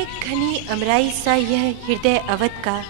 एक घनी अमराई सा यह हृदय अवध का,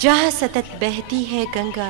जहाँ सतत बहती है गंगा,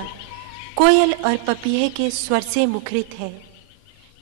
कोयल और पपीहे के स्वर से मुखरित है।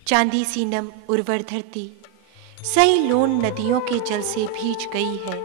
चांदी सी नम उर्वर धरती सई लोन नदियों के जल से भीज गई है।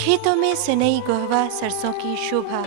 खेतों में सनई गोहवा सरसों की शोभा,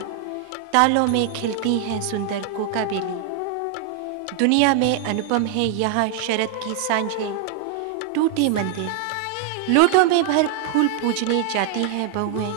तालों में खिलती हैं सुंदर कोकाबेली। दुनिया में अनुपम है यहाँ शरद की सांझें, टूटे मंदिर, लोटों में भर फूल पूजने जाती हैं बहुएं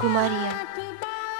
कुमारियां।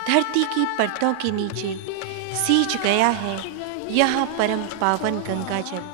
धरती की परतों के नीचे सींच गया है यहाँ परम पावन गंगा जल।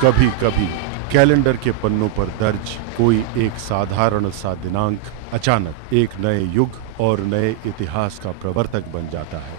कभी कभी कैलेंडर के पन्नों पर दर्ज कोई एक साधारण सा दिनांक अचानक एक नए युग और नए इतिहास का प्रवर्तक बन जाता है,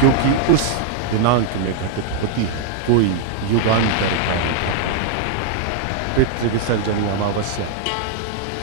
क्योंकि उस दिनांक में घटित होती है कोई युगांतरकारी घटना। पितृविसर्जनी अमावस्या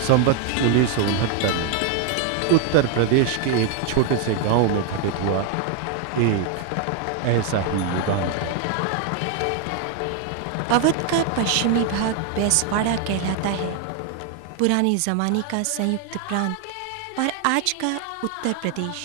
संवत 1969 में उत्तर प्रदेश के एक छोटे से गांव में घटित हुआ एक ऐसा ही युगांतर। अवध का पश्चिमी भाग बैसवाड़ा कहलाता है, पुराने जमाने का संयुक्त प्रांत और आज का उत्तर प्रदेश।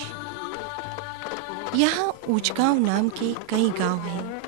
यहाँ ऊंचगांव नाम के कई गांव हैं।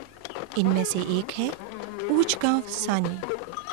इनमें से एक है ऊंचगांव सानी,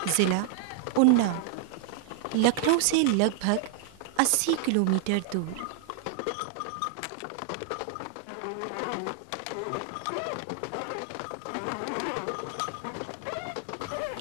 जिला उन्नाव, लखनऊ से लगभग 80 किलोमीटर दूर।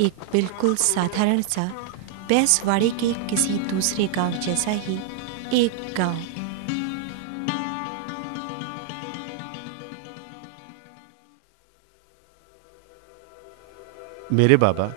एक बिल्कुल साधारण सा बैसवाड़े के किसी दूसरे गांव जैसा ही एक गांव। मेरे बाबा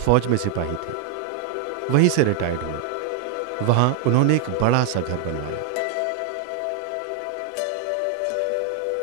फौज में सिपाही थे, वहीं से रिटायर्ड हुए। वहां उन्होंने एक बड़ा सा घर बनवाया।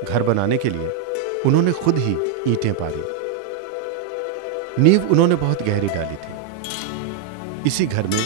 घर बनाने के लिए उन्होंने खुद ही ईंटें पारी। नींव उन्होंने बहुत गहरी डाली थी। इसी घर में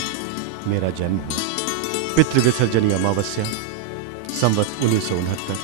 मेरा जन्म हुआ। पितृविसर्जनी अमावस्या संवत 1969,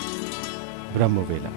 ब्रह्मवेला,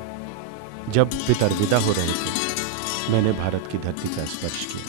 जब पितर विदा हो रहे थे, मैंने भारत की धरती का स्पर्श किया।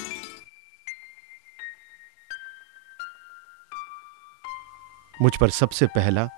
मुझ पर सबसे पहला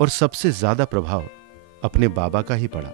और सबसे ज्यादा प्रभाव अपने बाबा का ही पड़ा।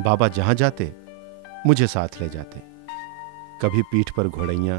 बाबा जहां जाते मुझे साथ ले जाते। कभी पीठ पर घोड़ैयां,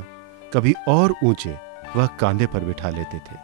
कभी और ऊंचे वह कांधे पर बिठा लेते थे।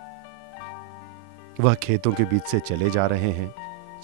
वह खेतों के बीच से चले जा रहे हैं,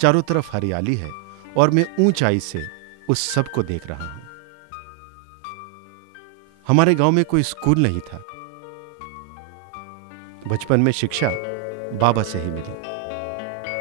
चारों तरफ हरियाली है और मैं ऊंचाई से उस सब को देख रहा हूं। हमारे गांव में कोई स्कूल नहीं था। बचपन में शिक्षा बाबा से ही मिली।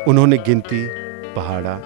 उन्होंने गिनती, पहाड़ा,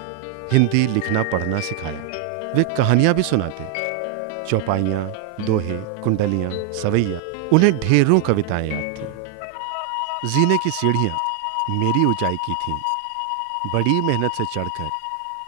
हिंदी लिखना पढ़ना सिखाया। वे कहानियां भी सुनाते, चौपाइयां, दोहे, कुंडलियां, सवैया। उन्हें ढेरों कविताएं याद थीं। जीने की सीढ़ियां मेरी ऊंचाई की थीं। बड़ी मेहनत से चढ़कर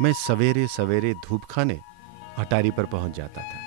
मैं सवेरे सवेरे धूप खाने अटारी पर पहुंच जाता था।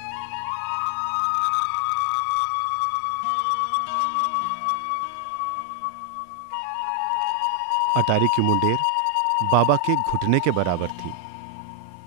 अटारी की मुंडेर बाबा के घुटने के बराबर थी।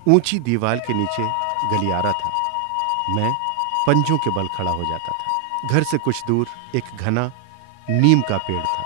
ऊंची दीवार के नीचे गलियारा था। मैं पंजों के बल खड़ा हो जाता था। घर से कुछ दूर एक घना नीम का पेड़ था।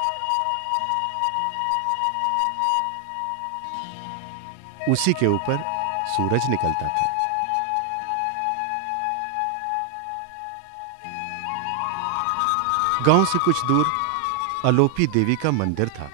उसी के ऊपर सूरज निकलता था। गांव से कुछ दूर अलोपी देवी का मंदिर था।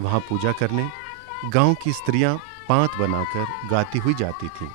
वहां पूजा करने गांव की स्त्रियां पांत बनाकर गाती हुई जाती थीं।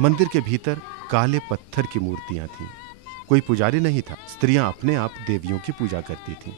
मंदिर के भीतर काले पत्थर की मूर्तियां थीं। कोई पुजारी नहीं था। स्त्रियां अपने आप देवियों की पूजा करती थीं।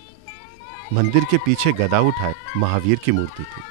मंदिर के पीछे गदा उठाए महावीर की मूर्ति थी।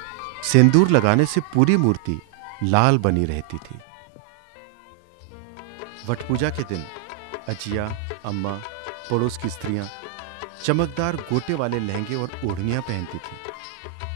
सिंदूर लगाने से पूरी मूर्ति लाल बनी रहती थी। वट पूजा के दिन अजिया, अम्मा, पड़ोस की स्त्रियां चमकदार गोटे वाले लहंगे और ओढ़नियां पहनती थीं।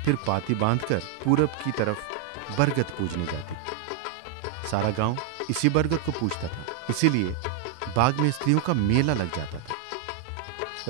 फिर पाती बांधकर पूरब की तरफ बरगद पूजने जाती। सारा गांव इसी बरगद को पूजता था, इसीलिए बाग में स्त्रियों का मेला लग जाता था।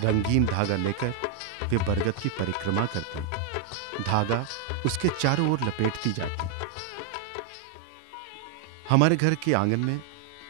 रंगीन धागा लेकर वे बरगद की परिक्रमा करती, धागा उसके चारों ओर लपेटती जाती। हमारे घर के आंगन में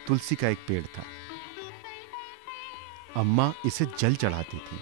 तुलसी का एक पेड़ था। अम्मा इसे जल चढ़ाती थी।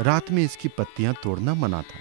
रात में इसकी पत्तियां तोड़ना मना था।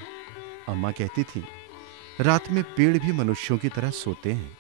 अम्मा कहती थी, रात में पेड़ भी मनुष्यों की तरह सोते हैं।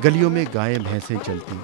गलियों में गायें भैंसें चलती,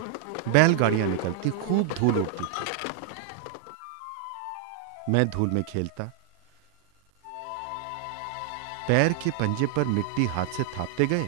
बैलगाड़ियां निकलती, खूब धूल उड़ती थी। मैं धूल में खेलता, पैर के पंजे पर मिट्टी हाथ से थापते गए,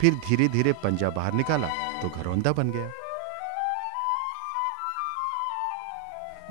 फिर धीरे धीरे पंजा बाहर निकाला तो घरौंदा बन गया।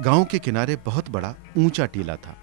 गांव के किनारे बहुत बड़ा ऊंचा टीला था।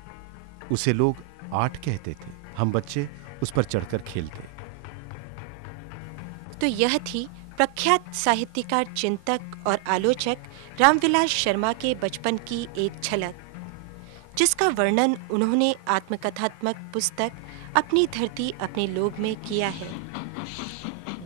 उसे लोग आठ कहते थे। हम बच्चे उस पर चढ़कर खेलते। तो यह थी प्रख्यात साहित्यकार, चिंतक और आलोचक रामविलास शर्मा के बचपन की एक झलक, जिसका वर्णन उन्होंने आत्मकथात्मक पुस्तक अपनी धरती अपने लोग में किया है।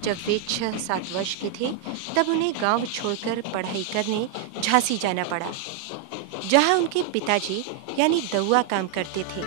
जब वे 6-7 वर्ष के थे, तब उन्हें गांव छोड़कर पढ़ाई करने झांसी जाना पड़ा, जहां उनके पिताजी यानी दउआ काम करते थे।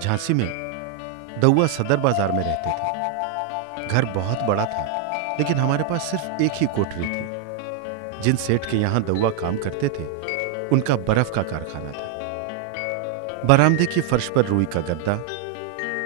झांसी में दउआ सदर बाजार में रहते थे। घर बहुत बड़ा था, लेकिन हमारे पास सिर्फ एक ही कोठरी थी। जिन सेठ के यहां दउआ काम करते थे, उनका बर्फ का कारखाना था। बरामदे की फर्श पर रुई का गद्दा,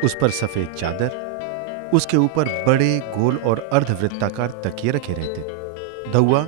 उस पर सफेद चादर, उसके ऊपर बड़े गोल और अर्धवृत्ताकार तकिए रखे रहते। दउआ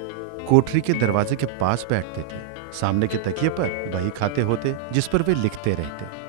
कोठरी के दरवाजे के पास बैठते थे। सामने के तकिए पर बही खाते होते, जिस पर वे लिखते रहते।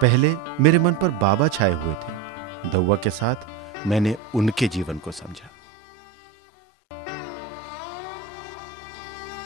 पहले मेरे मन पर बाबा छाए हुए थे। दउआ के साथ मैंने उनके जीवन को समझा।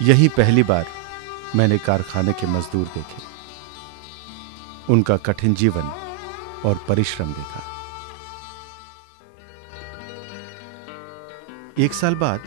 यही पहली बार मैंने कारखाने के मजदूर देखे, उनका कठिन जीवन और परिश्रम देखा। 1 साल बाद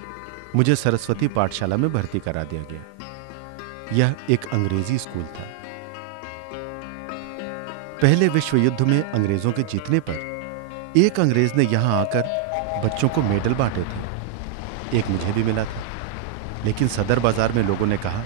मुझे सरस्वती पाठशाला में भर्ती करा दिया गया। यह एक अंग्रेजी स्कूल था। पहले विश्व युद्ध में अंग्रेजों के जीतने पर एक अंग्रेज ने यहां आकर बच्चों को मेडल बांटे थे। एक मुझे भी मिला था, लेकिन सदर बाजार में लोगों ने कहा,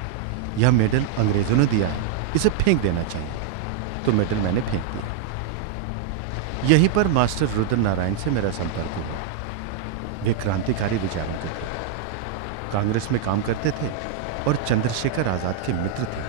यह मेडल अंग्रेजों ने दिया है, इसे फेंक देना चाहिए। तो मेडल मैंने फेंक दिया। यहीं पर मास्टर रुद्र नारायण से मेरा संपर्क हुआ। वे क्रांतिकारी विचारों के थे, कांग्रेस में काम करते थे और चंद्रशेखर आजाद के मित्र थे।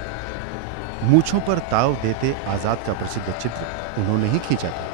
मूछों पर ताव देते आजाद का प्रसिद्ध चित्र उन्होंने ही खींचा था।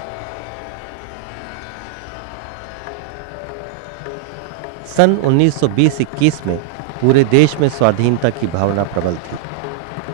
सन 1920-21 में पूरे देश में स्वाधीनता की भावना प्रबल थी।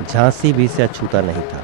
झांसी भी इसे अछूता नहीं था।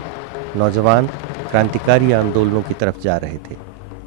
नौजवान क्रांतिकारी आंदोलनों की तरफ जा रहे थे।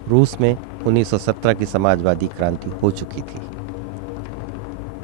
रूस में 1917 की समाजवादी क्रांति हो चुकी थी।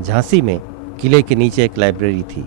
झांसी में किले के नीचे एक लाइब्रेरी थी।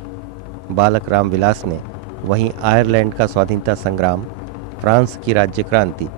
बालक रामविलास ने वहीं आयरलैंड का स्वाधीनता संग्राम, फ्रांस की राज्य क्रांति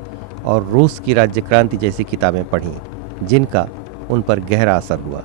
और रूस की राज्य क्रांति जैसी किताबें पढ़ीं, जिनका उन पर गहरा असर हुआ।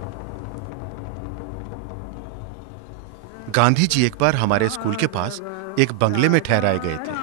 गांधी जी एक बार हमारे स्कूल के पास एक बंगले में ठहराए गए थे।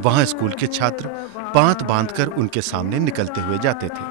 वहां स्कूल के छात्र पांत बांधकर उनके सामने निकलते हुए जाते थे।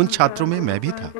उन छात्रों में मैं भी था।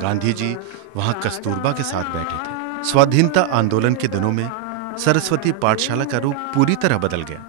गांधी जी वहां कस्तूरबा के साथ बैठे थे। स्वाधीनता आंदोलन के दिनों में सरस्वती पाठशाला का रूप पूरी तरह बदल गया।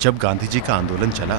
जब गांधी जी का आंदोलन चला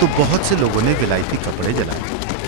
तो बहुत से लोगों ने विलायती कपड़े जलाए।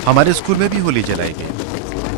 हमारे स्कूल में भी होली जलाई गई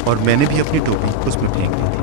और मैंने भी अपनी टोपी उसमें फेंक दी थी।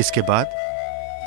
इसके बाद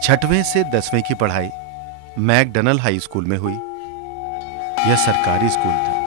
6वीं से 10वीं की पढ़ाई मैकडनल हाई स्कूल में हुई। यह सरकारी स्कूल था।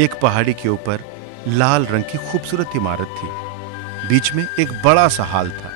एक पहाड़ी के ऊपर लाल रंग की खूबसूरत इमारत थी। बीच में एक बड़ा सा हॉल था।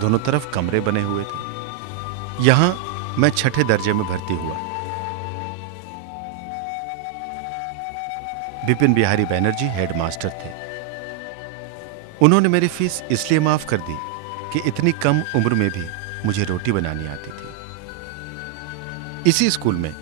दोनों तरफ कमरे बने हुए थे। यहां मैं 6ठे दर्जे में भर्ती हुआ। बिपिन बिहारी बैनर्जी हेडमास्टर थे। उन्होंने मेरी फीस इसलिए माफ कर दी कि इतनी कम उम्र में भी मुझे रोटी बनानी आती थी। इसी स्कूल में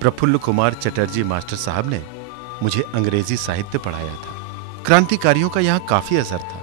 प्रफुल्ल कुमार चटर्जी मास्टर साहब ने मुझे अंग्रेजी साहित्य पढ़ाया था। क्रांतिकारियों का यहां काफी असर था।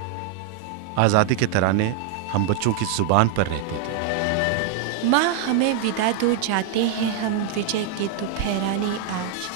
आज़ादी के तराने हम बच्चों की जुबान पर रहते थे। माँ हमें विदा दो, जाते हैं हम विजय के तू फहराने आज।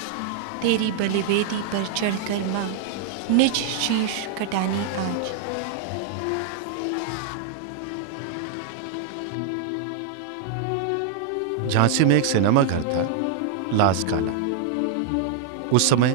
तेरी बलिवेदी पर चढ़कर माँ निज शीश कटाने आज। झांसी में एक सिनेमा घर था, लास काला। उस समय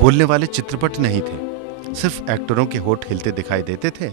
बोलने वाले चित्रपट नहीं थे, सिर्फ एक्टरों के होठ हिलते दिखाई देते थे।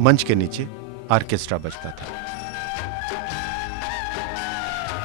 मंच के नीचे ऑर्केस्ट्रा बजता था।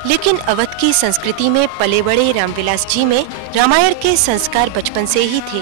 लेकिन अवध की संस्कृति में पले बड़े रामविलास जी में रामायण के संस्कार बचपन से ही थे।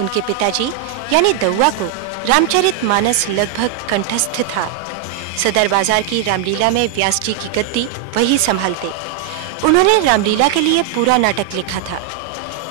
उनके पिताजी यानी दउआ को रामचरितमानस लगभग कंठस्थ था। सदर बाजार की रामलीला में व्यास जी की गद्दी वही संभालते। उन्होंने रामलीला के लिए पूरा नाटक लिखा था।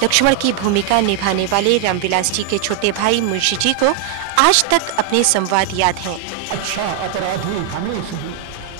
लक्ष्मण की भूमिका निभाने वाले रामविलास जी के छोटे भाई मुंशी जी को आज तक अपने संवाद याद हैं। अच्छा अपराधी हमें ही,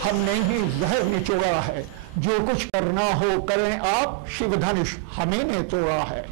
हमने ही जहर निचोड़ा है। जो कुछ करना हो करें आप, शिव धनुष हमें ने तोड़ा है।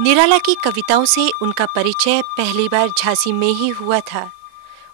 निराला की कविताओं से उनका परिचय पहली बार झांसी में ही हुआ था।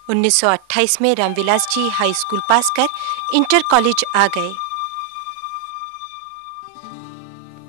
1928 में रामविलास जी हाई स्कूल पास कर इंटर कॉलेज आ गए।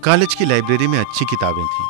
कॉलेज की लाइब्रेरी में अच्छी किताबें थीं।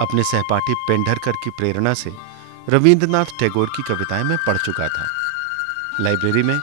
अपने सहपाठी पेंढरकर की प्रेरणा से रविंद्रनाथ टैगोर की कविताएं मैं पढ़ चुका था। लाइब्रेरी में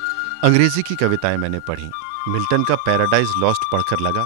अंग्रेजी की कविताएं मैंने पढ़ी। मिल्टन का पैराडाइज लॉस्ट पढ़कर लगा,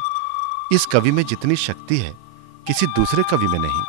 इस कवि में जितनी शक्ति है किसी दूसरे कवि में नहीं।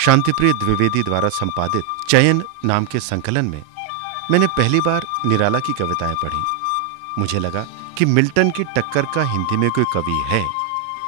शांतिप्रिय द्विवेदी द्वारा संपादित चयन नाम के संकलन में मैंने पहली बार निराला की कविताएं पढ़ी। मुझे लगा कि मिल्टन की टक्कर का हिंदी में कोई कवि है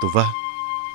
तो वह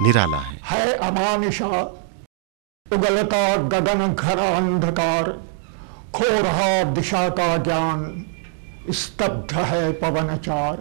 निराला है अमानिशा उगलता गगन घरा अंधकार, खो रहा दिशा का ज्ञान, स्तब्ध है पवनचार।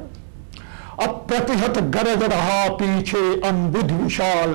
अप्रतिहत गरज रहा पीछे अनबुध विशाल,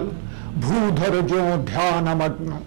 भूधर जो ध्यान मग्न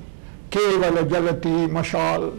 केवल जलती मशाल।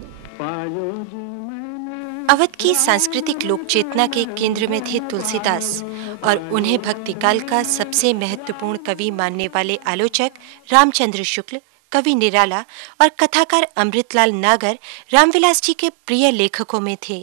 अवध की सांस्कृतिक लोक चेतना के केंद्र में थे तुलसीदास और उन्हें भक्तिकाल का सबसे महत्वपूर्ण कवि मानने वाले आलोचक रामचंद्र शुक्ल, कवि निराला और कथाकार अमृतलाल नागर रामविलास जी के प्रिय लेखकों में थे।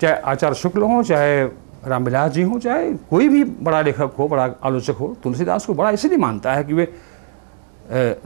चाहे आचार्य शुक्ल हो, चाहे रामविलास जी हो, चाहे कोई भी बड़ा लेखक हो, बड़ा आलोचक हो, तुलसीदास को बड़ा इसलिए मानता है कि वे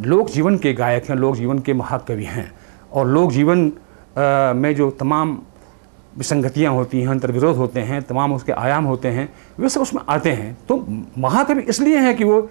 लोक जीवन के गायक हैं, लोक जीवन के महाकवि हैं। और लोक जीवन में जो तमाम विसंगतियाँ होती हैं, अंतर्विरोध होते हैं, तमाम उसके आयाम होते हैं, वे सब उसमें आते हैं। तो महाकवि इसलिए हैं कि वो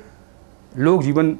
लोक जीवन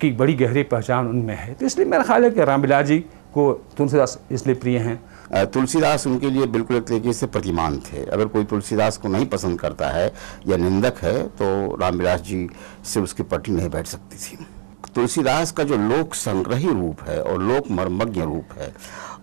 की बड़ी गहरी पहचान उनमें है। तो इसलिए मेरा ख्याल है कि रामविलास जी को तुलसीदास इसलिए प्रिय हैं। तुलसीदास उनके लिए बिल्कुल एक तरीके से प्रतिमान थे। अगर कोई तुलसीदास को नहीं पसंद करता है या निंदक है तो रामविलास जी से उसकी पट्टी नहीं बैठ सकती थी। तुलसीदास का जो लोक संग्रही रूप है और लोक मर्मज्ञ रूप है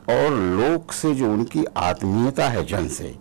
और लोक से जो उनकी आत्मीयता है जन से,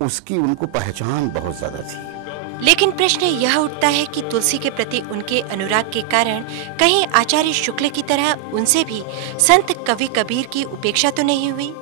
उसकी उनको पहचान बहुत ज्यादा थी। लेकिन प्रश्न यह उठता है कि तुलसी के प्रति उनके अनुराग के कारण कहीं आचार्य शुक्ल की तरह उनसे भी संत कवि कबीर की उपेक्षा तो नहीं हुई?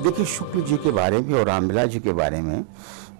देखिए, शुक्ल जी के बारे में और रामविलास जी के बारे में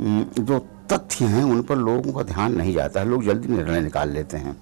जो तथ्य हैं उन पर लोगों का ध्यान नहीं जाता है। लोग जल्दी निर्णय निकाल लेते हैं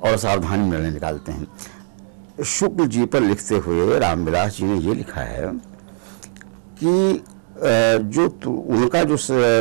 और सावधानी निर्णय निकालते हैं। शुक्ल जी पर लिखते हुए रामविलास जी ने ये लिखा है कि जो उनका जो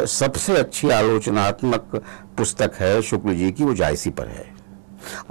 सबसे अच्छी आलोचनात्मक पुस्तक है शुक्ल जी की, वो जायसी पर है,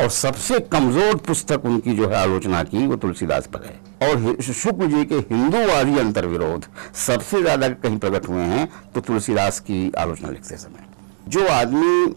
और सबसे कमजोर पुस्तक उनकी जो है आलोचना की, वो तुलसीदास पर है। और शुक्ल जी के हिंदूवादी अंतर्विरोध सबसे ज्यादा कहीं प्रकट हुए हैं तो तुलसीदास की आलोचना लिखते समय। जो आदमी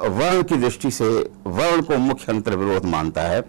वर्ण की दृष्टि से वर्ण को मुख्य अंतर्विरोध मानता है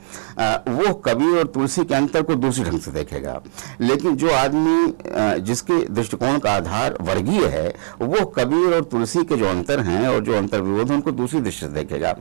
वो कबीर और तुलसी के अंतर को दूसरे ढंग से देखेगा। लेकिन जो आदमी जिसके दृष्टिकोण का आधार वर्गीय है, वो कबीर और तुलसी के जो अंतर हैं और जो अंतर्विरोध हैं उनको दूसरी दृष्टि से देखेगा।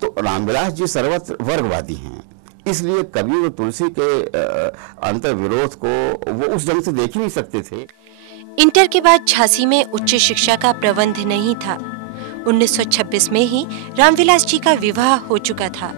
तो रामविलास जी सर्वत्र वर्गवादी हैं, इसलिए कबीर और तुलसी के अंतर्विरोध को वो उस ढंग से देख ही नहीं सकते थे। इंटर के बाद झांसी में उच्च शिक्षा का प्रबंध नहीं था। 1926 में ही रामविलास जी का विवाह हो चुका था।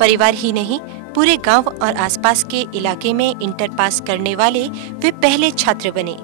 परिवार ही नहीं, पूरे गांव और आसपास के इलाके में इंटर पास करने वाले वे पहले छात्र बने।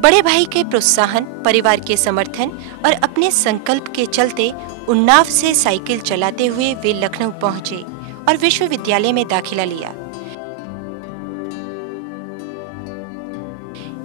बड़े भाई के प्रोत्साहन, परिवार के समर्थन और अपने संकल्प के चलते उन्नाव से साइकिल चलाते हुए वे लखनऊ पहुंचे और विश्वविद्यालय में दाखिला लिया।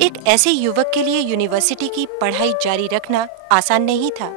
एक ऐसे युवक के लिए यूनिवर्सिटी की पढ़ाई जारी रखना आसान नहीं था,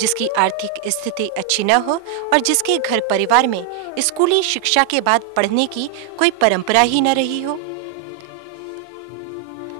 जिसकी आर्थिक स्थिति अच्छी न हो और जिसके घर परिवार में स्कूली शिक्षा के बाद पढ़ने की कोई परंपरा ही न रही हो।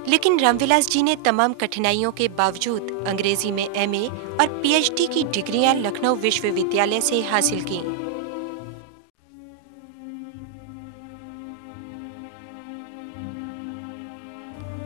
लेकिन रामविलास जी ने तमाम कठिनाइयों के बावजूद अंग्रेजी में एमए और पीएचडी की डिग्रियां लखनऊ विश्वविद्यालय से हासिल की।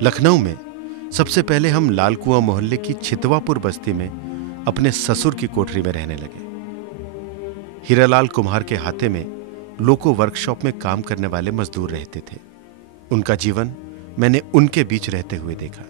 लखनऊ में सबसे पहले हम लाल कुआं मोहल्ले की छितवापुर बस्ती में अपने ससुर की कोठरी में रहने लगे। हीरालाल कुम्हार के हाथे में लोको वर्कशॉप में काम करने वाले मजदूर रहते थे। उनका जीवन मैंने उनके बीच रहते हुए देखा।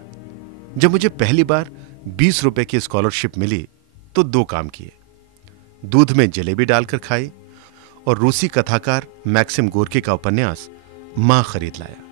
जब मुझे पहली बार 20 रुपए की स्कॉलरशिप मिली तो 2 काम किए। दूध में जलेबी डालकर खाई और रूसी कथाकार मैक्सिम गोर्की का उपन्यास मां खरीद लाया।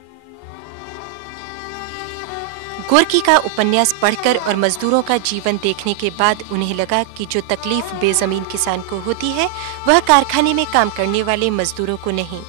गोर्की का उपन्यास पढ़कर और मजदूरों का जीवन देखने के बाद उन्हें लगा कि जो तकलीफ बेजमीन किसान को होती है वह कारखाने में काम करने वाले मजदूरों को नहीं।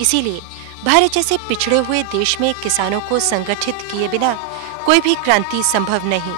इसीलिए भारत जैसे पिछड़े हुए देश में किसानों को संगठित किए बिना कोई भी क्रांति संभव नहीं।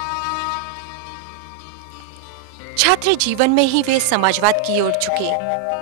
छात्र जीवन में ही वे समाजवाद की ओर झुके।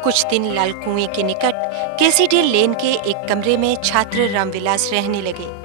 कुछ दिन लाल कुएं के निकट केसीडी लेन के एक कमरे में छात्र रामविलास रहने लगे।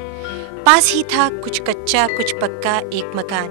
पास ही था कुछ कच्चा कुछ पक्का एक मकान,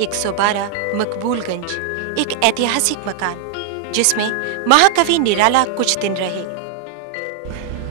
112 मकबूलगंज, एक ऐतिहासिक मकान जिसमें महाकवि निराला कुछ दिन रहे।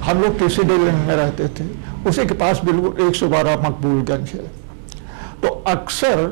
हम लोग केसीडी लेन में रहते थे, उसी के पास बिल्कुल 112 मकबूलगंज है। तो अक्सर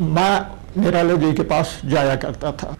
मैं निराला जी के पास जाया करता था।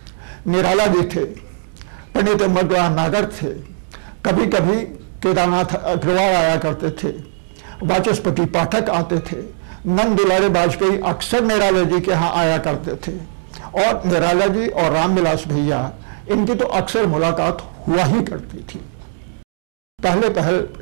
निराला जी थे, पंडित अमरदुआ नागर थे, कभी कभी केदारनाथ अग्रवाल आया करते थे, वाचस्पति पाठक आते थे, नंद दुलारे वाजपेयी अक्सर निराला जी के यहाँ आया करते थे। और निराला जी और रामविलास भैया, इनकी तो अक्सर मुलाकात हुआ ही करती थी। पहले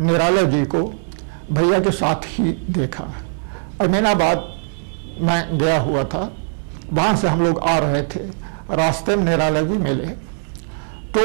निराला जी को भैया के साथ ही देखा। अमीनाबाद मैं गया हुआ था, वहाँ से हम लोग आ रहे थे, रास्ते में निराला जी मिले तो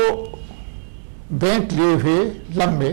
बेंच लिए हुए लंबे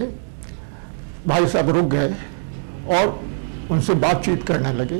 भाई साहब रुक गए और उनसे बातचीत करने लगे।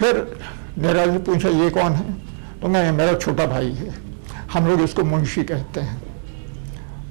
फिर निराला जी पूछा ये कौन है? तो मैं मेरा छोटा भाई है, हम लोग इसको मुंशी कहते हैं।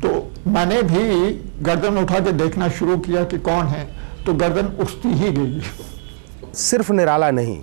तो मैंने भी गर्दन उठा के देखना शुरू किया कि कौन है, तो गर्दन उठती ही गई। सिर्फ निराला नहीं,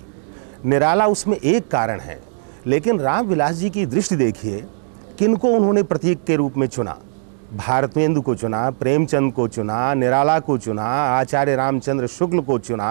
निराला उसमें एक कारण है, लेकिन रामविलास जी की दृष्टि देखिए, किनको उन्होंने प्रतीक के रूप में चुना। भारतेंदु को चुना, प्रेमचंद को चुना, निराला को चुना, आचार्य रामचंद्र शुक्ल को चुना,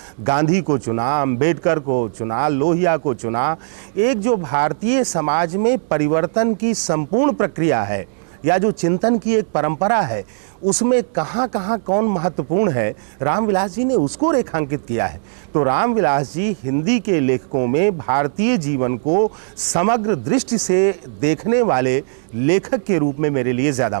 गांधी को चुना, अंबेडकर को चुना, लोहिया को चुना। एक जो भारतीय समाज में परिवर्तन की संपूर्ण प्रक्रिया है या जो चिंतन की एक परंपरा है, उसमें कहाँ कहाँ कौन महत्वपूर्ण है, रामविलास जी ने उसको रेखांकित किया है। तो रामविलास जी हिंदी के लेखकों में भारतीय जीवन को समग्र दृष्टि से देखने वाले लेखक के रूप में मेरे लिए ज्यादा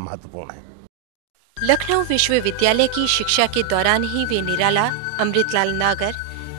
महत्वपूर्ण है। लखनऊ विश्वविद्यालय की शिक्षा के दौरान ही वे निराला, अमृतलाल नागर,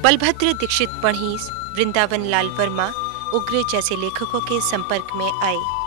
बलभद्र दीक्षित पढ़ीस, वृंदावन लाल वर्मा, उग्र जैसे लेखकों के संपर्क में आए।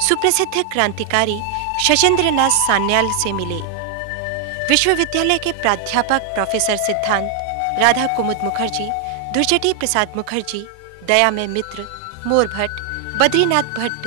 सुप्रसिद्ध क्रांतिकारी शचेंद्रनाथ सान्याल से मिले। विश्वविद्यालय के प्राध्यापक प्रोफेसर सिद्धांत, राधा कुमुद मुखर्जी, धुरजटी प्रसाद मुखर्जी, दयामय मित्र, मोर भट्ट, बद्रीनाथ भट्ट,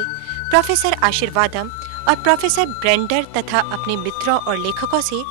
प्रोफेसर आशीर्वादम और प्रोफेसर ब्रेंडर तथा अपने मित्रों और लेखकों से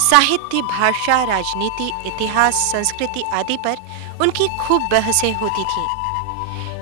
साहित्य, भाषा, राजनीति, इतिहास, संस्कृति आदि पर उनकी खूब बहसें होती थीं।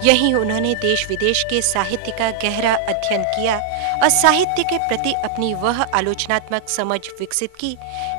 यहीं उन्होंने देश विदेश के साहित्य का गहरा अध्ययन किया और साहित्य के प्रति अपनी वह आलोचनात्मक समझ विकसित की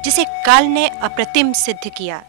जिसे काल ने अप्रतिम सिद्ध किया।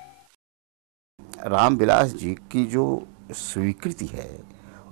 रामविलास जी की जो स्वीकृति है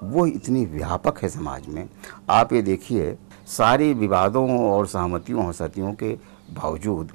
वो इतनी व्यापक है समाज में। आप ये देखिए, सारे विवादों और सहमतियों असहमतियों के बावजूद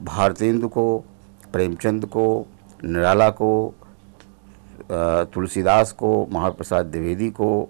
भारतेंदु को, प्रेमचंद को, निराला को, तुलसीदास को, महाप्रसाद द्विवेदी को,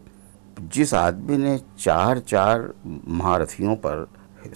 जिस आदमी ने 4 महारथियों पर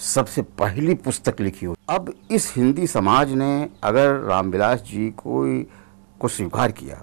सबसे पहली पुस्तक लिखी हो, अब इस हिंदी समाज ने अगर रामविलास जी को स्वीकार किया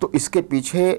तो इसके पीछे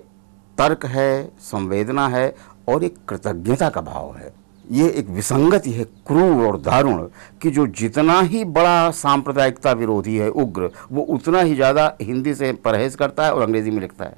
तर्क है, संवेदना है और एक कृतज्ञता का भाव है। ये एक विसंगति है क्रूर और दारुण कि जो जितना ही बड़ा सांप्रदायिकता विरोधी है, उग्र, वो उतना ही ज़्यादा हिंदी से परहेज करता है और अंग्रेजी में लिखता है।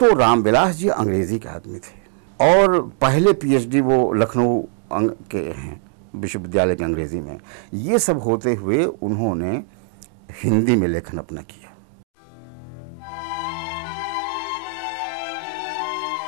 तो रामविलास जी अंग्रेजी के आदमी थे और पहले पीएचडी वो लखनऊ के हैं, विश्वविद्यालय के अंग्रेजी में। ये सब होते हुए उन्होंने हिंदी में लेखन अपना किया।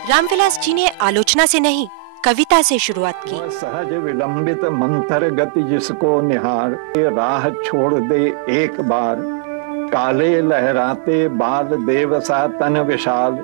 रामविलास जी ने आलोचना से नहीं, कविता से शुरुआत की। सहज विलंबित मंथर गति जिसको निहार, राह छोड़ दे एक बार, काले लहराते बाल देवसा तन विशाल,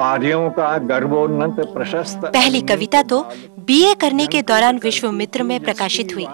आर्यों का गर्वोन्नत प्रशस्त। पहली कविता तो बीए करने के दौरान विश्वामित्र में प्रकाशित हुई।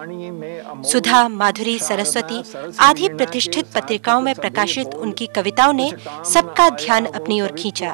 सुधा, माधुरी, सरस्वती आदि प्रतिष्ठित पत्रिकाओं में प्रकाशित उनकी कविताओं ने सबका ध्यान अपनी ओर खींचा।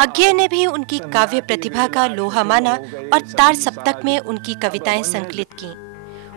अज्ञेय ने भी उनकी काव्य प्रतिभा का लोहा माना और तार सप्तक में उनकी कविताएं संकलित की।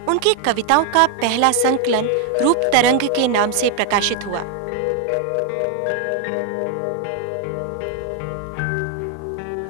उनकी कविताओं का पहला संकलन रूप तरंग के नाम से प्रकाशित हुआ।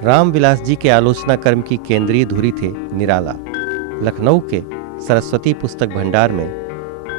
रामविलास जी के आलोचना कर्म की केंद्रीय धुरी थे निराला। लखनऊ के सरस्वती पुस्तक भंडार में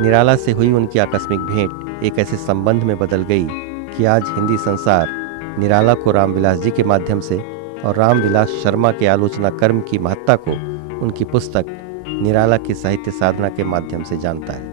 निराला से हुई उनकी आकस्मिक भेंट एक ऐसे संबंध में बदल गई कि आज हिंदी संसार निराला को रामविलास जी के माध्यम से और रामविलास शर्मा के आलोचना कर्म की महत्ता को उनकी पुस्तक निराला की साहित्य साधना के माध्यम से जानता है।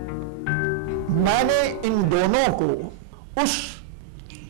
मैंने इन दोनों को उस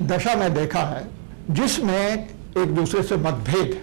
दशा में देखा है जिसमें एक दूसरे से मतभेद,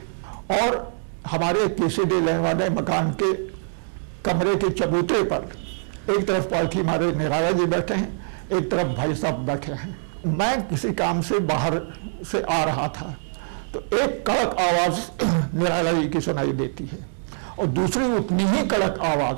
और हमारे केसीडी लेने वाले मकान के कमरे के चबूतरे पर एक तरफ पालकी मारे निराला जी बैठे हैं, एक तरफ भाई साहब बैठे हैं। मैं किसी काम से बाहर से आ रहा था तो एक कड़क आवाज निराला जी की सुनाई देती है और दूसरी उतनी ही कड़क आवाज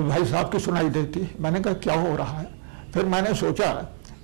भाई साहब की सुनाई देती है। मैंने कहा क्या हो रहा है? फिर मैंने सोचा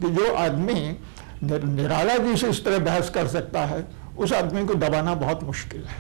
कि जो आदमी निराला जी से इस तरह बहस कर सकता है, उस आदमी को दबाना बहुत मुश्किल है।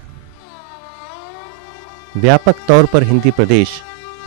व्यापक तौर पर हिंदी प्रदेश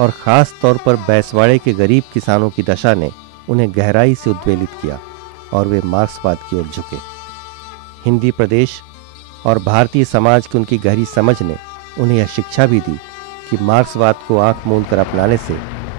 और खास तौर पर बैसवाड़े के गरीब किसानों की दशा ने उन्हें गहराई से उद्वेलित किया और वे मार्क्सवाद की ओर झुके। हिंदी प्रदेश और भारतीय समाज की उनकी गहरी समझ ने उन्हें यह शिक्षा भी दी कि मार्क्सवाद को आंख मूंद कर अपनाने से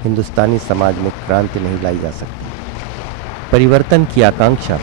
हिंदुस्तानी समाज में क्रांति नहीं लाई जा सकती। परिवर्तन की आकांक्षा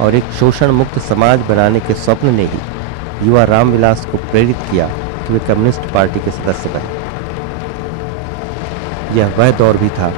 और एक शोषण मुक्त समाज बनाने के स्वप्न ने ही युवा रामविलास को प्रेरित किया कि वे कम्युनिस्ट पार्टी के सदस्य बने। यह वह दौर भी था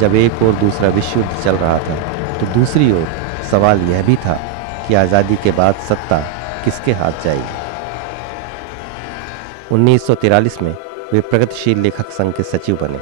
जब एक ओर दूसरा विश्व युद्ध चल रहा था तो दूसरी ओर सवाल यह भी था कि आज़ादी के बाद सत्ता किसके हाथ जाएगी। 1943 में वे प्रगतिशील लेखक संघ के सचिव बने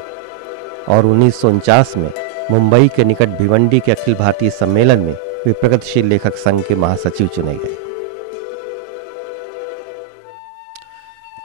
और 1949 में मुंबई के निकट भिवंडी के अखिल भारतीय सम्मेलन में वे प्रगतिशील लेखक संघ के महासचिव चुने गए।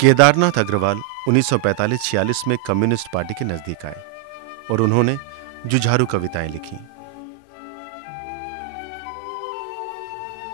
केदारनाथ अग्रवाल 1945-46 में कम्युनिस्ट पार्टी के नजदीक आए और उन्होंने जुझारू कविताएं लिखी।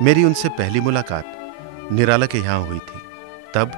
मेरी उनसे पहली मुलाकात निराला के यहां हुई थी। तब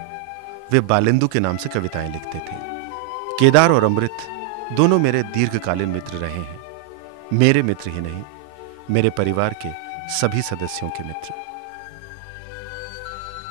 वे बालेंदु के नाम से कविताएं लिखते थे। केदार और अमृत दोनों मेरे दीर्घकालीन मित्र रहे हैं। मेरे मित्र ही नहीं, मेरे परिवार के सभी सदस्यों के मित्र।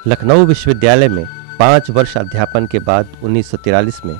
लखनऊ विश्वविद्यालय में 5 वर्ष अध्यापन के बाद 1943 में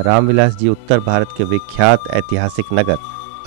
रामविलास जी उत्तर भारत के विख्यात ऐतिहासिक नगर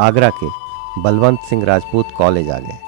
आगरा के बलवंत सिंह राजपूत कॉलेज आ गए।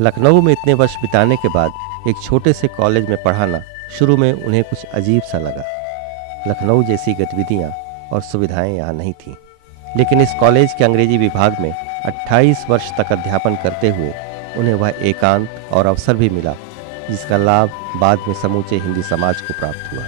लखनऊ में इतने वर्ष बिताने के बाद एक छोटे से कॉलेज में पढ़ाना शुरू में उन्हें कुछ अजीब सा लगा। लखनऊ जैसी गतिविधियां और सुविधाएं यहाँ नहीं थीं। लेकिन इस कॉलेज के अंग्रेजी विभाग में 28 वर्ष तक अध्यापन करते हुए उन्हें वह एकांत और अवसर भी मिला जिसका लाभ बाद में समूचे हिंदी समाज को प्राप्त हुआ।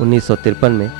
1953 में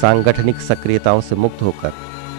सांगठनिक सक्रियताओं से मुक्त होकर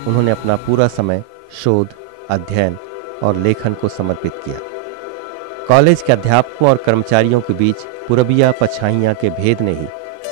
उन्होंने अपना पूरा समय शोध, अध्ययन और लेखन को समर्पित किया। कॉलेज के अध्यापकों और कर्मचारियों के बीच पूरबिया पछाइयाँ के भेद ने ही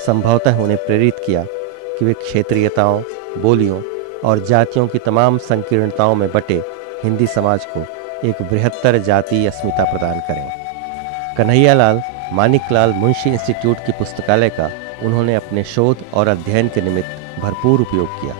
संभवतः उन्हें प्रेरित किया कि वे क्षेत्रीयताओं, बोलियों और जातियों की तमाम संकीर्णताओं में बटे हिंदी समाज को एक बृहत्तर जातीय अस्मिता प्रदान करें। कन्हैयालाल मानिकलाल मुंशी इंस्टीट्यूट की पुस्तकालय का उन्होंने अपने शोध और अध्ययन के निमित्त भरपूर उपयोग किया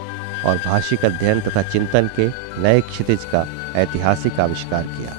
और भाषिक अध्ययन तथा चिंतन के नए क्षितिज का ऐतिहासिक आविष्कार किया।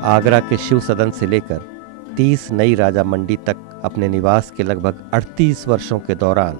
आगरा के शिव सदन से लेकर 30 नई राजा मंडी तक अपने निवास के लगभग 38 वर्षों के दौरान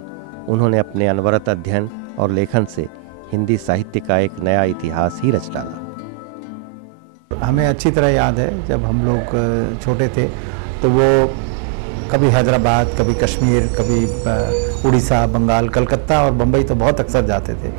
उन्होंने अपने अनवरत अध्ययन और लेखन से हिंदी साहित्य का एक नया इतिहास ही रच डाला। हमें अच्छी तरह याद है जब हम लोग छोटे थे तो वो कभी हैदराबाद, कभी कश्मीर, कभी उड़ीसा, बंगाल, कलकत्ता और बम्बई तो बहुत अक्सर जाते थे।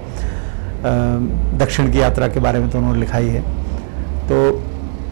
दक्षिण की यात्रा के बारे में तो उन्होंने लिखा ही है। तो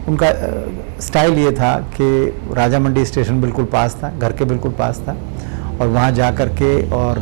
उनका स्टाइल ये था कि राजा मंडी स्टेशन बिल्कुल पास था, घर के बिल्कुल पास था, और वहाँ जा कर के और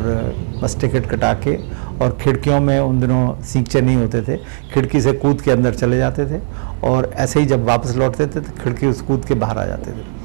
बस टिकट कटा के और खिड़कियों में उन दिनों सींचे नहीं होते थे, खिड़की से कूद के अंदर चले जाते थे और ऐसे ही जब वापस लौटते थे तो खिड़की उस कूद के बाहर आ जाते थे।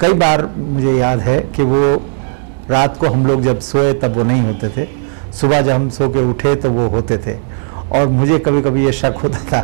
कई बार मुझे याद है कि वो रात को हम लोग जब सोए तब वो नहीं होते थे, सुबह जब हम सो के उठे तो वो होते थे, और मुझे कभी कभी ये शक होता था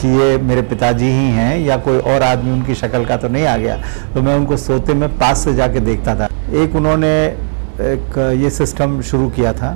कि ये मेरे पिताजी ही हैं या कोई और आदमी उनकी शक्ल का तो नहीं आ गया। तो मैं उनको सोते में पास से जाके देखता था। एक उन्होंने एक ये सिस्टम शुरू किया था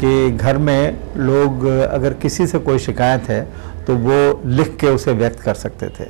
कि घर में लोग अगर किसी से कोई शिकायत है तो वो लिख के उसे व्यक्त कर सकते थे।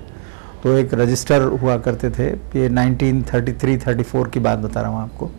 तो एक रजिस्टर हुआ करते थे, ये 1933-34 की बात बता रहा हूँ आपको।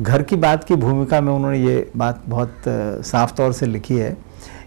घर की बात की भूमिका में उन्होंने ये बात बहुत साफ तौर से लिखी है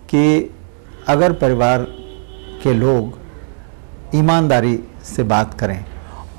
कि अगर परिवार के लोग ईमानदारी से बात करें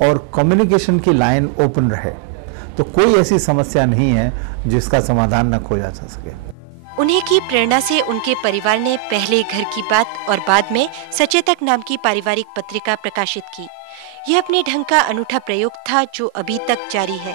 और कम्युनिकेशन की लाइन ओपन रहे तो कोई ऐसी समस्या नहीं है जिसका समाधान न खोजा जा सके। उन्हीं की प्रेरणा से उनके परिवार ने पहले घर की बात और बाद में सचेतक नाम की पारिवारिक पत्रिका प्रकाशित की। यह अपने ढंग का अनूठा प्रयोग था जो अभी तक जारी है।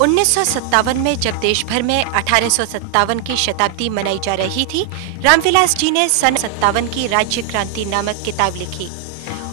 उन्नीस में जब देश भर में 1857 की शताब्दी मनाई जा रही थी, रामविलास जी ने सन 57 की राज्य क्रांति नामक किताब लिखी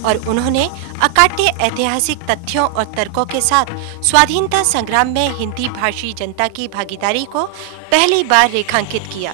और उन्होंने अकाट्य ऐतिहासिक तथ्यों और तर्कों के साथ स्वाधीनता संग्राम में हिंदी भाषी जनता की भागीदारी को पहली बार रेखांकित किया।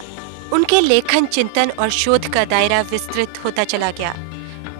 उनके लेखन, चिंतन और शोध का दायरा विस्तृत होता चला गया।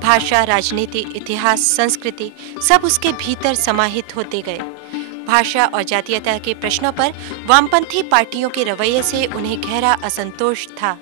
भाषा, राजनीति, इतिहास, संस्कृति सब उसके भीतर समाहित होते गए। भाषा और जातीयता के प्रश्नों पर वामपंथी पार्टियों के रवैये से उन्हें गहरा असंतोष था।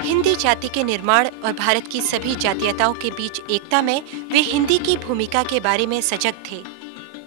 हिंदी जाति के निर्माण और भारत की सभी जातीयताओं के बीच एकता में वे हिंदी की भूमिका के बारे में सजग थे।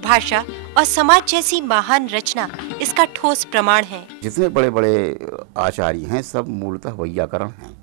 भाषा और समाज जैसी महान रचना इसका ठोस प्रमाण है। जितने बड़े बड़े आचार्य हैं सब मूलतः वैयाकरण हैं।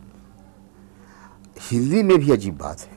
हिंदी में भी अजीब बात है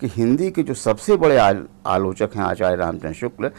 कि हिंदी के जो सबसे बड़े आलोचक हैं आचार्य रामचंद्र शुक्ल,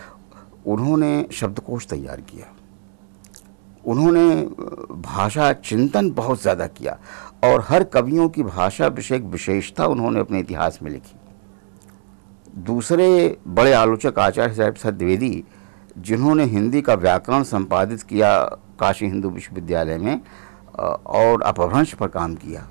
उन्होंने शब्दकोश तैयार किया, उन्होंने भाषा चिंतन बहुत ज़्यादा किया और हर कवियों की भाषा विषयक विशेषता उन्होंने अपने इतिहास में लिखी। दूसरे बड़े आलोचक आचार्य साहिब प्रसाद द्विवेदी, जिन्होंने हिंदी का व्याकरण संपादित किया काशी हिंदू विश्वविद्यालय में और अपभ्रंश पर काम किया,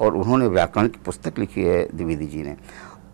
और उन्होंने व्याकरण की पुस्तक लिखी है द्विवेदी जी ने।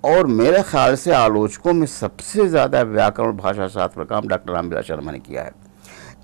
और मेरे ख्याल से आलोचकों में सबसे ज़्यादा व्याकरण भाषा शास्त्र पर काम डॉक्टर रामविलास शर्मा ने किया है।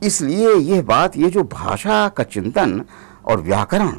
इसलिए यह बात, ये जो भाषा का चिंतन और व्याकरण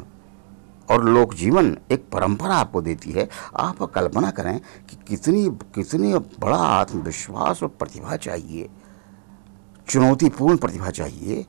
और लोक जीवन एक परंपरा आपको देती है, आप कल्पना करें कि कितनी बड़ा आत्मविश्वास और प्रतिभा चाहिए, चुनौतीपूर्ण प्रतिभा चाहिए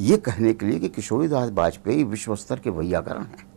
ये कहने के लिए कि किशोरीदास वाजपेयी विश्व स्तर के वैयाकरण हैं।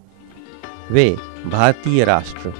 वे भारतीय राष्ट्र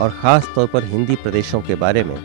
और ख़ास तौर पर हिंदी प्रदेशों के बारे में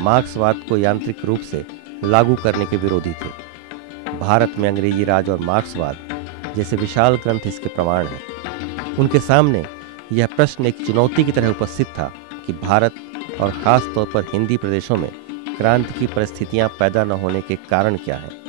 मार्क्सवाद को यांत्रिक रूप से लागू करने के विरोधी थे। भारत में अंग्रेजी राज और मार्क्सवाद जैसे विशाल ग्रंथ इसके प्रमाण हैं। उनके सामने यह प्रश्न एक चुनौती की तरह उपस्थित था कि भारत और ख़ास तौर पर हिंदी प्रदेशों में क्रांति की परिस्थितियां पैदा न होने के कारण क्या हैं।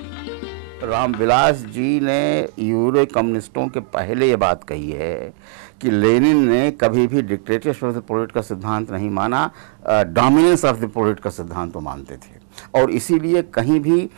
रामविलास जी ने यूरो कम्युनिस्टों के पहले ये बात कही है कि लेनिन ने कभी भी डिक्टेटरशिप ऑफ द प्रोलेट का सिद्धांत नहीं माना, डोमिनेंस ऑफ द प्रोलेट का सिद्धांत तो मानते थे। और इसीलिए कहीं भी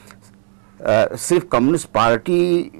सिर्फ कम्युनिस्ट पार्टी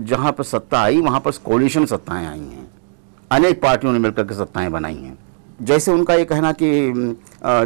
जहाँ पर सत्ता आई वहाँ पर कोलिशन सत्ताएं आई हैं, अनेक पार्टियों ने मिलकर के सत्ताएं बनाई हैं। जैसे उनका ये कहना कि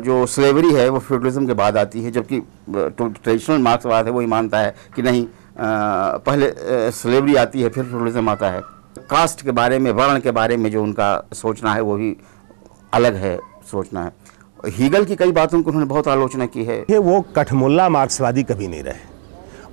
जो स्लेवरी है वो फ्यूडलिज्म के बाद आती है, जबकि ट्रेडिशनल मार्क्सवाद है वो ही मानता है कि नहीं, पहले स्लेवरी आती है फिर फ्यूडलिज्म आता है। कास्ट के बारे में, वर्ण के बारे में जो उनका सोचना है वो भी अलग है सोचना है। हीगल की कई बातों की उन्होंने बहुत आलोचना की है। कि वो कठमुल्ला मार्क्सवादी कभी नहीं रहे।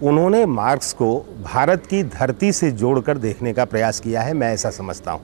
उन्होंने मार्क्स को भारत की धरती से जोड़कर देखने का प्रयास किया है, मैं ऐसा समझता हूँ।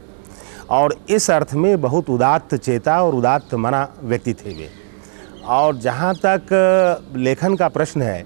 और इस अर्थ में बहुत उदात्त चेता और उदात्त मना व्यक्ति थे वे। और जहाँ तक लेखन का प्रश्न है,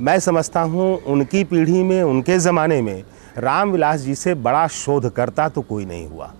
मैं समझता हूँ उनकी पीढ़ी में, उनके ज़माने में रामविलास जी से बड़ा शोधकर्ता तो कोई नहीं हुआ।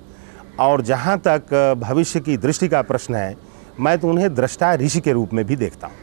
और जहाँ तक भविष्य की दृष्टि का प्रश्न है, मैं तो उन्हें दृष्टा ऋषि के रूप में भी देखता हूँ।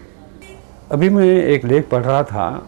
अभी मैं एक लेख पढ़ रहा था,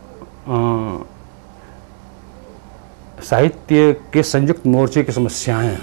साहित्य के संयुक्त मोर्चे की समस्याएं,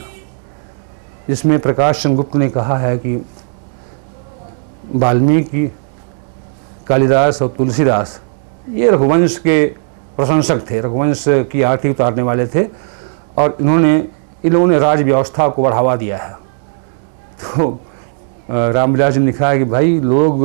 जिसमें प्रकाश चंद्र गुप्त ने कहा है कि वाल्मीकि, कालिदास और तुलसीदास ये रघुवंश के प्रशंसक थे, रघुवंश की आरती उतारने वाले थे, और इन लोगों ने राज व्यवस्था को बढ़ावा दिया है। तो रामविलास जी ने लिखा है कि भाई लोग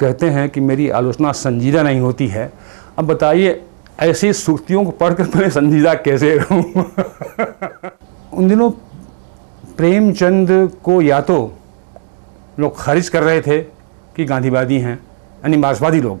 कहते हैं कि मेरी आलोचना संजीदा नहीं होती है, अब बताइए ऐसी सूक्तियों को पढ़कर मैं संजीदा कैसे रहूं। उन दिनों प्रेमचंद को या तो लोग खारिज कर रहे थे कि गांधीवादी हैं, यानी मार्क्सवादी लोग,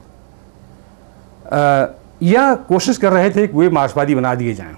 या कोशिश कर रहे थे कि वे मार्क्सवादी बना दिए जाएं।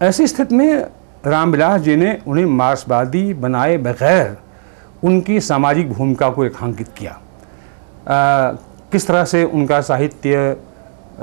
ऐसी स्थिति में रामविलास जी ने उन्हें मार्क्सवादी बनाए बगैर उनकी सामाजिक भूमिका को रेखांकित किया। किस तरह से उनका साहित्य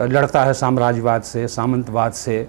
लड़ता है साम्राज्यवाद से, सामंतवाद से,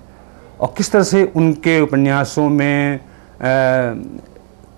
और किस तरह से उनके उपन्यासों में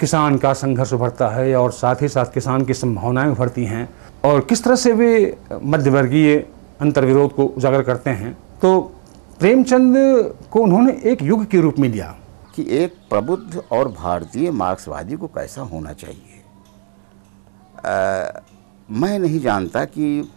किसान का संघर्ष उभरता है और साथ ही साथ किसान की संभावनाएं उभरती हैं, और किस तरह से वे मध्यवर्गीय अंतर्विरोध को उजागर करते हैं। तो प्रेमचंद को उन्होंने एक युग के रूप में लिया कि एक प्रबुद्ध और भारतीय मार्क्सवादी को कैसा होना चाहिए। मैं नहीं जानता कि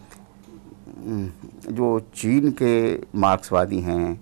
जो चीन के मार्क्सवादी हैं,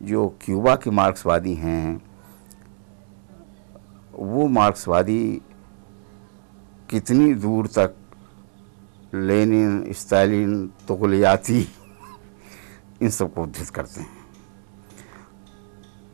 जो क्यूबा के मार्क्सवादी हैं, वो मार्क्सवादी कितनी दूर तक लेनिन, स्टालिन, तुगलियाती इन सबको उद्धृत करते हैं।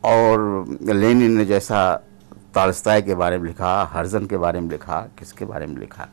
और लेनिन ने जैसा तालस्ताय के बारे में लिखा, हर्जन के बारे में लिखा, किसके बारे में लिखा,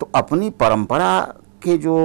तो अपनी परंपरा के जो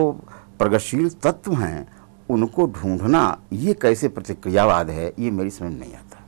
प्रगतिशील तत्व हैं उनको ढूंढना ये कैसे प्रतिक्रियावाद है, ये मेरी समझ नहीं आता।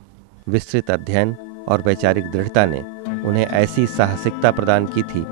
विस्तृत अध्ययन और वैचारिक दृढ़ता ने उन्हें ऐसी साहसिकता प्रदान की थी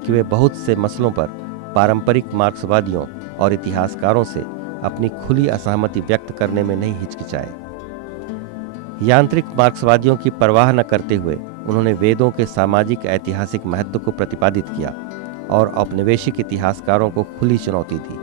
कि वे बहुत से मसलों पर पारंपरिक मार्क्सवादियों और इतिहासकारों से अपनी खुली असहमति व्यक्त करने में नहीं हिचकिचाए। यांत्रिक मार्क्सवादियों की परवाह न करते हुए उन्होंने वेदों के सामाजिक ऐतिहासिक महत्व को प्रतिपादित किया और औपनिवेशिक इतिहासकारों को खुली चुनौती दी।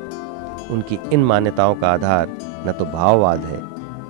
उनकी इन मान्यताओं का आधार न तो भाववाद है,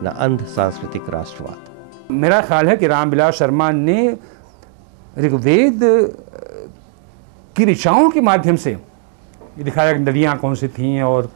न अंध सांस्कृतिक राष्ट्रवाद। मेरा ख्याल है कि रामविलास शर्मा ने ऋग्वेद की ऋचाओं के माध्यम से दिखाया कि नदियाँ कौन सी थीं और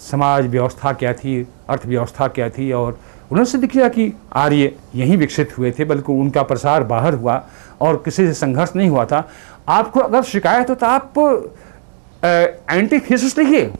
समाज व्यवस्था क्या थी, अर्थव्यवस्था क्या थी, और उन्होंने सिद्ध किया कि आर्य यहीं विकसित हुए थे, बल्कि उनका प्रसार बाहर हुआ और किसी से संघर्ष नहीं हुआ था। आपको अगर शिकायत हो तो आप एंटी-थीसिस लिखिए।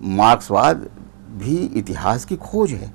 मार्क्सवाद भी इतिहास की खोज है।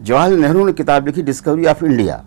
जवाहरलाल नेहरू ने किताब लिखी डिस्कवरी ऑफ इंडिया,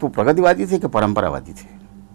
तो प्रगतिवादी थे कि परंपरावादी थे?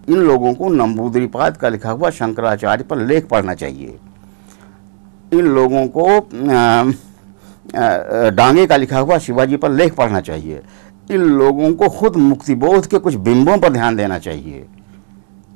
इन लोगों को नंबूदरीपाद का लिखा हुआ शंकराचार्य पर लेख पढ़ना चाहिए। इन लोगों को डांगे का लिखा हुआ शिवाजी पर लेख पढ़ना चाहिए। इन लोगों को खुद मुक्तिबोध के कुछ बिंबों पर ध्यान देना चाहिए।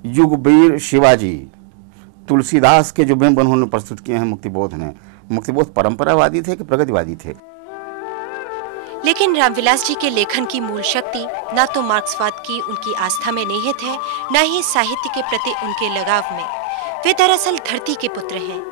युगवीर शिवाजी, तुलसीदास के जो बिंब उन्होंने प्रस्तुत किए हैं मुक्तिबोध ने, मुक्तिबोध परंपरावादी थे कि प्रगतिवादी थे? लेकिन रामविलास जी के लेखन की मूल शक्ति न तो मार्क्सवाद की उनकी आस्था में निहित है, न ही साहित्य के प्रति उनके लगाव में। वे दरअसल धरती के पुत्र हैं।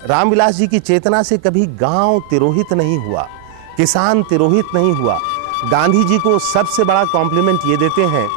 रामविलास जी की चेतना से कभी गांव तिरोहित नहीं हुआ, किसान तिरोहित नहीं हुआ। गांधी जी को सबसे बड़ा कॉम्प्लीमेंट ये देते हैं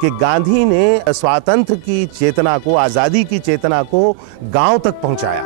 कि गांधी ने स्वातंत्र्य की चेतना को, आज़ादी की चेतना को गांव तक पहुंचाया।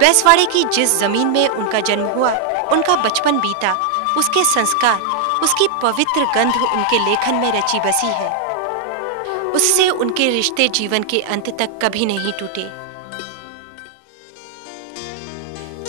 बैसवाड़े की जिस जमीन में उनका जन्म हुआ, उनका बचपन बीता, उसके संस्कार, उसकी पवित्र गंध उनके लेखन में रची बसी है। उससे उनके रिश्ते जीवन के अंत तक कभी नहीं टूटे।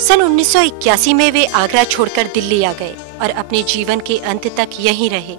सन 1981 में वे आगरा छोड़कर दिल्ली आ गए और अपने जीवन के अंत तक यहीं रहे,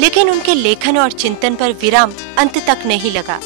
लेकिन उनके लेखन और चिंतन पर विराम अंत तक नहीं लगा।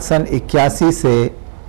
सन 81 से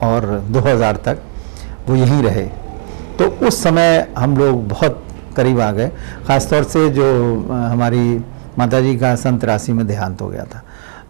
और 2000 तक वो यहीं रहे। तो उस समय हम लोग बहुत करीब आ गए, ख़ासतौर से जो हमारी माताजी का सन 83 में देहांत हो गया था।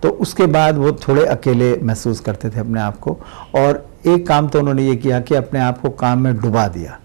तो उसके बाद वो थोड़े अकेले महसूस करते थे अपने आप को, और एक काम तो उन्होंने ये किया कि अपने आप को काम में डुबा दिया।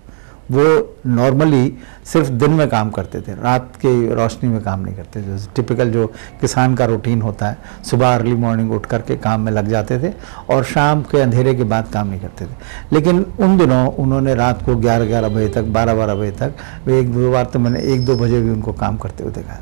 वो नॉर्मली सिर्फ दिन में काम करते थे, रात की रोशनी में काम नहीं करते थे। टिपिकल जो किसान का रूटीन होता है, सुबह अर्ली मॉर्निंग उठ करके काम में लग जाते थे और शाम के अंधेरे के बाद काम नहीं करते थे। लेकिन उन दिनों उन्होंने रात को 11-11 बजे तक, 12-12 बजे तक, वे 1-2 बार तो मैंने 1-2 बजे भी उनको काम करते हुए देखा।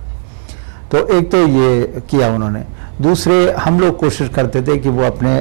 तो एक तो ये किया उन्होंने। दूसरे, हम लोग कोशिश करते थे कि वो अपने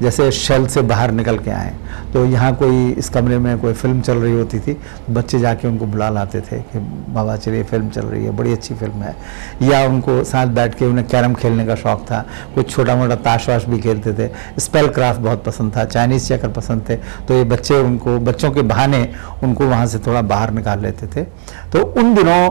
जैसे शेल से बाहर निकल के आएँ। तो यहाँ कोई इस कमरे में कोई फिल्म चल रही होती थी, बच्चे जाके उनको बुला लाते थे कि बाबा चलिए फिल्म चल रही है, बड़ी अच्छी फिल्म है। या उनको साथ बैठ के, उन्हें कैरम खेलने का शौक़ था, कुछ छोटा मोटा ताश वाश भी खेलते थे, स्पेल क्राफ्ट बहुत पसंद था, चाइनीज़ चेकर पसंद थे। तो ये बच्चे उनको, बच्चों के बहाने उनको वहाँ से थोड़ा बाहर निकाल लेते थे। तो उन दिनों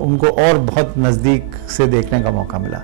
उनको और बहुत नज़दीक से देखने का मौका मिला।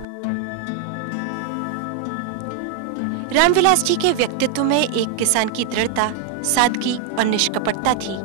रामविलास जी के व्यक्तित्व में एक किसान की दृढ़ता, सादगी और निष्कपटता थी।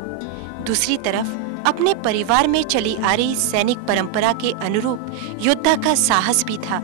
दूसरी तरफ अपने परिवार में चली आ रही सैनिक परंपरा के अनुरूप योद्धा का साहस भी था।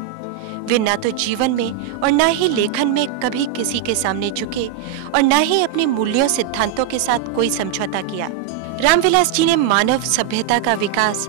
वे न तो जीवन में और न ही लेखन में कभी किसी के सामने झुके और न ही अपने मूल्यों सिद्धांतों के साथ कोई समझौता किया। रामविलास जी ने मानव सभ्यता का विकास,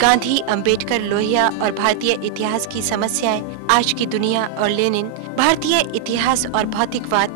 गांधी, अंबेडकर, लोहिया और भारतीय इतिहास की समस्याएं, आज की दुनिया और लेनिन, भारतीय इतिहास और भौतिकवाद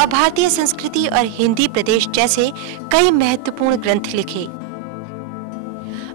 और भारतीय संस्कृति और हिंदी प्रदेश जैसे कई महत्वपूर्ण ग्रंथ लिखे।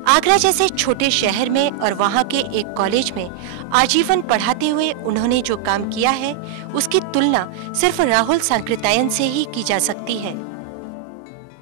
आगरा जैसे छोटे शहर में और वहां के एक कॉलेज में आजीवन पढ़ाते हुए उन्होंने जो काम किया है, उसकी तुलना सिर्फ राहुल सांकृत्यायन से ही की जा सकती है।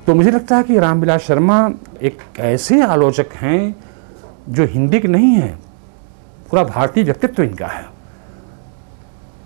तो मुझे लगता है कि रामविलास शर्मा एक ऐसे आलोचक हैं जो हिंदी के नहीं है, पूरा भारतीय व्यक्तित्व इनका है।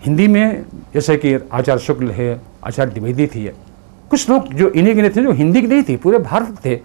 हिंदी में जैसे कि आचार्य शुक्ल है, आचार्य द्विवेदी थी, कुछ लोग जो इन्हीं के थे जो हिंदी के नहीं थी, पूरे भारत थे।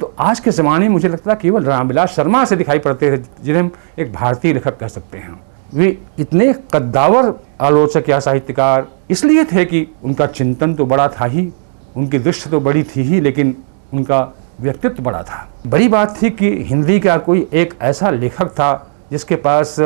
तो आज के ज़माने में मुझे लगता है केवल रामविलास शर्मा से दिखाई पड़ते थे जिन्हें हम एक भारतीय लेखक कह सकते हैं। वे इतने कद्दावर आलोचक या साहित्यकार इसलिए थे कि उनका चिंतन तो बड़ा था ही, उनकी दृष्टि तो बड़ी थी ही, लेकिन उनका व्यक्तित्व बड़ा था। बड़ी बात थी कि हिंदी का कोई एक ऐसा लेखक था जिसके पास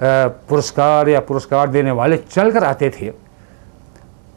पुरस्कार या पुरस्कार देने वाले चल कर आते थे,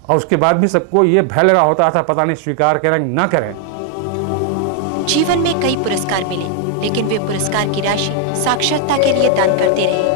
और उसके बाद भी सबको ये भय लगा होता था पता नहीं स्वीकार करें ना करें। जीवन में कई पुरस्कार मिले, लेकिन वे पुरस्कार की राशि साक्षरता के लिए दान करते रहे।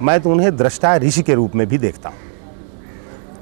मैं तो उन्हें दृष्टा ऋषि के रूप में भी देखता हूँ,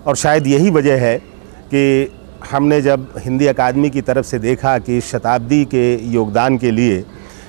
और शायद यही वजह है कि हमने जब हिंदी अकादमी की तरफ से देखा कि शताब्दी के योगदान के लिए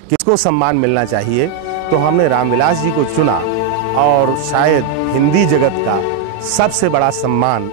किसको सम्मान मिलना चाहिए, तो हमने रामविलास जी को चुना। और शायद हिंदी जगत का सबसे बड़ा सम्मान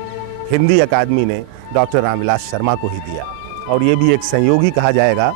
हिंदी अकादमी ने डॉक्टर रामविलास शर्मा को ही दिया। और ये भी एक संयोग ही कहा जाएगा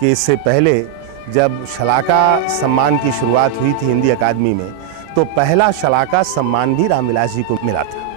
कि इससे पहले जब शलाका सम्मान की शुरुआत हुई थी हिंदी अकादमी में, तो पहला शलाका सम्मान भी रामविलास जी को मिला था।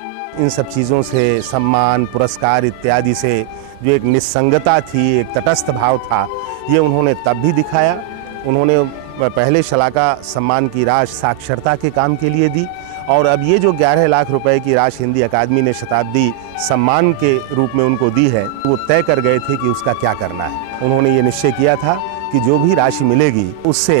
इन सब चीज़ों से, सम्मान, पुरस्कार इत्यादि से जो एक निस्संगता थी, एक तटस्थ भाव था, ये उन्होंने तब भी दिखाया। उन्होंने पहले शलाका सम्मान की राशि साक्षरता के काम के लिए दी, और अब ये जो 11 लाख रुपए की राशि हिंदी अकादमी ने शताब्दी सम्मान के रूप में उनको दी है, वो तय कर गए थे कि उसका क्या करना है। उन्होंने ये निश्चय किया था कि जो भी राशि मिलेगी उससे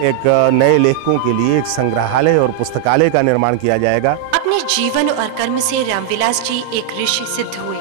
एक नए लेखकों के लिए एक संग्रहालय और पुस्तकालय का निर्माण किया जाएगा। अपने जीवन और कर्म से रामविलास जी एक ऋषि सिद्ध हुए,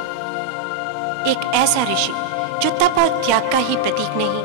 एक ऐसा ऋषि जो तप और त्याग का ही प्रतीक नहीं,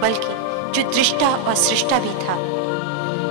बल्कि जो दृष्टा और सृष्टा भी था।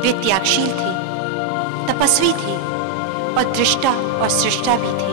वे त्यागशील थे, तपस्वी थे और दृष्टा और सृष्टा भी थे।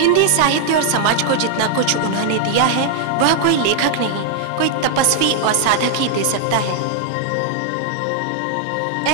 हिंदी साहित्य और समाज को जितना कुछ उन्होंने दिया है, वह कोई लेखक नहीं, कोई तपस्वी और साधक ही दे सकता है।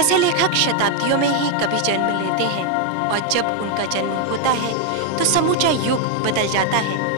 ऐसे लेखक शताब्दियों में ही कभी जन्म लेते हैं, और जब उनका जन्म होता है तो समूचा युग बदल जाता है।